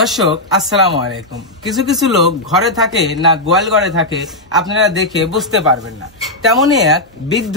দর্শক আসসালামু আলাইকুম। কিছু কিছু লোক ঘরে থাকে না গোয়াল ঘরে থাকে, আপনারা দেখে বুঝতে পারবেন না। তেমনই এক বৃদ্ধ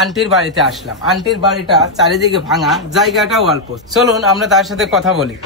আন্টির বাড়িতে আসলাম। আন্টির বাড়িটা চারিদিকে ভাঙা, জায়গাটাও অল্প। চলুন আমরা তার সাথে কথা বলি।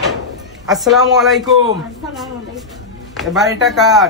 আসসালামু আলাইকুম। বাড়িটা কার?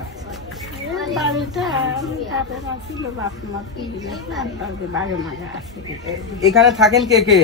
এখানে থাকেন কে কে?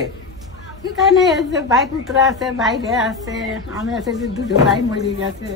এখানে ভাই পুত্র আছে, বাইরে আছে, আমি আছে যে দুটো ভাই মরে গেছে।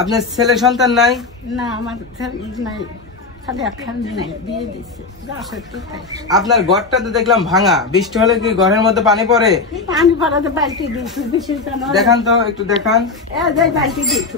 আপনার ছেলে সন্তান নাই? না, আমার নাই, খালি একখান নাই, দিয়ে দিচ্ছে। আপনার ঘরটা তো দেখলাম ভাঙা, বৃষ্টি হলে কি ঘরের মধ্যে পানি পড়ে? পানি পড়াতে বালতি দিচ্ছি, বেশি দেখান তো, একটু দেখান। বালতি দিচ্ছি,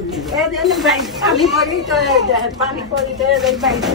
পানি পড়ি তো পানি পড়ি তো বালতি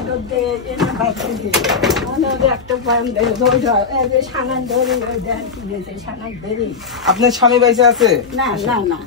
আপনার স্বামী বাইসে আছে? না না না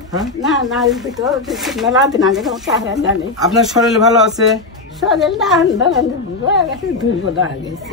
না না, মেলা দিন আগে জানি। আপনার শরীর ভালো আছে?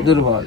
দুর্বল।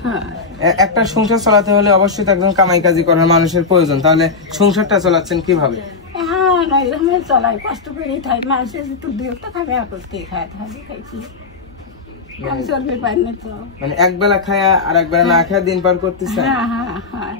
একটা সংসার চালাতে হলে অবশ্যই একজন কামাই কাজি করার মানুষের প্রয়োজন। তাহলে সংসারটা চালাচ্ছেন কিভাবে? হ্যাঁ, চলাই কষ্ট করেই খাই, মানুষের একটু দুটো খাবে, করতে খায় খাইছি। মানে এক বেলা খায়া আর এক বেলা না খায়া দিন পার করতেছে। হ্যাঁ হ্যাঁ হ্যাঁ,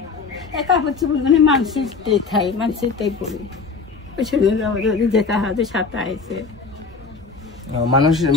একা হচ্ছে মানে মানুষেরটাই খাই, মানুষেরটাই করি। যেটা হাতে সাথে আইছে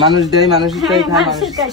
মানুষ দেয়, মানুষেরটাই খায়।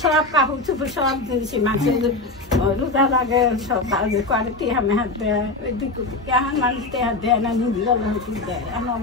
সব কাপড় চোপড় সব দিয়েছি, মানুষের রোজা লাগে, সব করে টিহামে হাত দেয়। এখন মানুষ হাত দেয় না, নিজেরা দেয়, আমার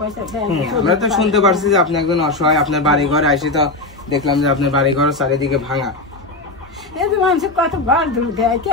পয়সা দেয়। আমরা তো শুনতে পারছি যে আপনি একজন অসহায়। আপনার বাড়ি ঘর আসে তো দেখলাম যে আপনার বাড়ি ঘর চারিদিকে ভাঙা। এই যে মানুষের কত ঘর দূর দেয়, কে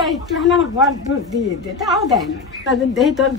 আমার ঘর দূর দিয়ে দেয়, তাও দেয় না। তাদের দেহ তোর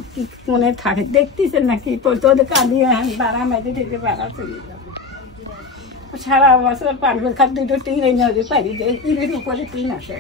মনে থাকে, দেখতেছেন নাকি তোদের কাঁদিয়ে বাড়া মেঝে থেকে বাড়া চলে যাবে। সারা বছর পারবেন খাদ্য দুটো টিন এনে পারি, ইটের উপরে টিন আসে।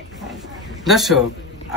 দর্শক,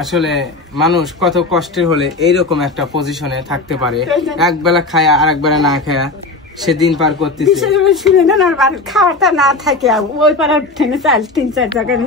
আসলে মানুষ কত কষ্টের হলে এইরকম একটা পজিশনে থাকতে পারে, এক বেলা খায়া আর এক বেলা না খায়া সে দিন পার করতেছে। খাওয়াটা না থাকে, ওই পাড়ার ঠেনে চাল 3-4 জায়গায়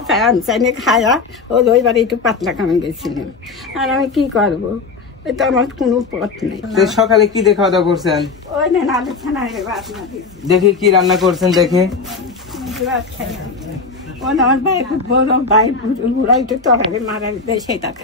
চাইনে খায়া ওই বাড়ি একটু পাতলা কামে গেছিলাম। আর আমি কি করবো, এটা আমার কোনো পথ নেই। সকালে কি দিয়ে খাওয়া দাওয়া করছেন? ওই নেন আলু ছানা, দেখি কি রান্না করছেন দেখে।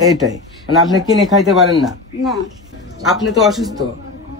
এইটাই মানে আপনি কিনে খাইতে পারেন না? আপনি তো অসুস্থ,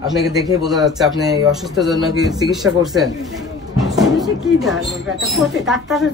আপনাকে দেখে বোঝা যাচ্ছে। আপনি অসুস্থ জন্য কি চিকিৎসা করছেন? কি ডাক্তারের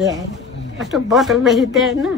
দেয়, একটা বোতল বেশি দেয় না?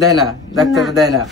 দেয় না, ডাক্তার দেয় না।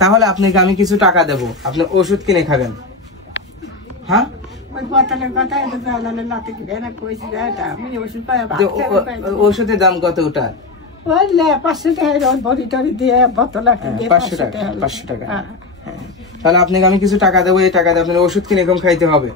তাহলে আপনাকে আমি কিছু টাকা দেবো, আপনি ওষুধ কিনে খাবেন। হ্যাঁ, ওষুধের দাম কত ওটা? 500 টাকা। 500 টাকা। তাহলে আপনাকে আমি কিছু টাকা দেবো, এই টাকা দিয়ে আপনার ওষুধ কিনে কম খাইতে হবে।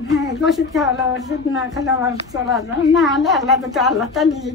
ওষুধ খাওয়ালে ওষুধ না খেলে আমার চলা যায় না। আল্লাহ তা নিয়ে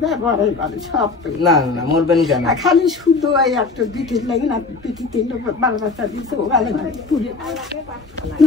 সব না না, মরবেন কেন? খালি শুধু ওই একটু পিঠির লাগে না, পিঠি 3 বাল বাচ্চা দিচ্ছে, ও গালে না পুড়ে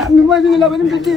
আমি মরে গেলাম।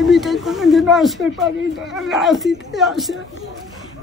পিঠে কোনোদিন আসতে পারি না, আমি আসিতে আসে।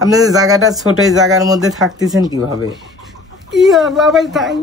আপনি যে জায়গাটা ছোট, এই জায়গার মধ্যে থাকতেছেন কিভাবে? কি বাবাই তাই।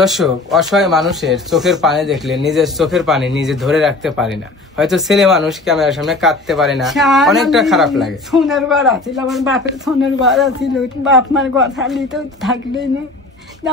দর্শক, অসহায় মানুষের চোখের পানি দেখলে নিজের চোখের পানি নিজে ধরে রাখতে পারে না। হয়তো ছেলে মানুষ ক্যামেরার সামনে কাঁদতে পারে না, অনেকটা খারাপ লাগে। সোনের ঘর আছিল, আমার বাপের সোনের ঘর আছিল, বাপ মার ঘর খালি তো থাকলেই না,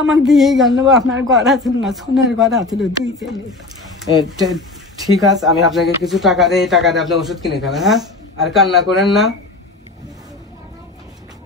আমার দিয়ে গেল। আপনার ঘর আছিল না, সোনের ঘর আছিল, 2 ছেলে। ঠিক আছে, আমি আপনাকে কিছু টাকা দেই, টাকা দিয়ে আপনি ওষুধ কিনে খাবেন। হ্যাঁ, আর কান্না করেন না।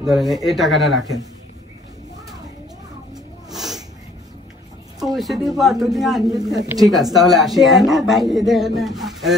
ধরেন এই টাকাটা রাখেন। ঠিক আছে, তাহলে আসি।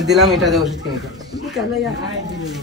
দিলাম, এটা দিয়ে ওষুধ কিনে খাবেন।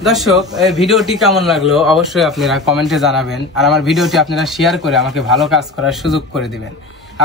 দর্শক, এই ভিডিওটি কেমন লাগলো অবশ্যই আপনারা কমেন্টে জানাবেন। আর আমার ভিডিওটি আপনারা শেয়ার করে আমাকে ভালো কাজ করার সুযোগ করে দিবেন।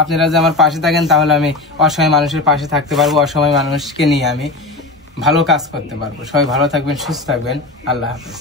আপনারা যে আমার পাশে থাকেন, তাহলে আমি অসহায় মানুষের পাশে থাকতে পারবো, অসহায় মানুষকে নিয়ে আমি ভালো কাজ করতে পারবো। সবাই ভালো থাকবেন, সুস্থ থাকবেন। আল্লাহ হাফেজ।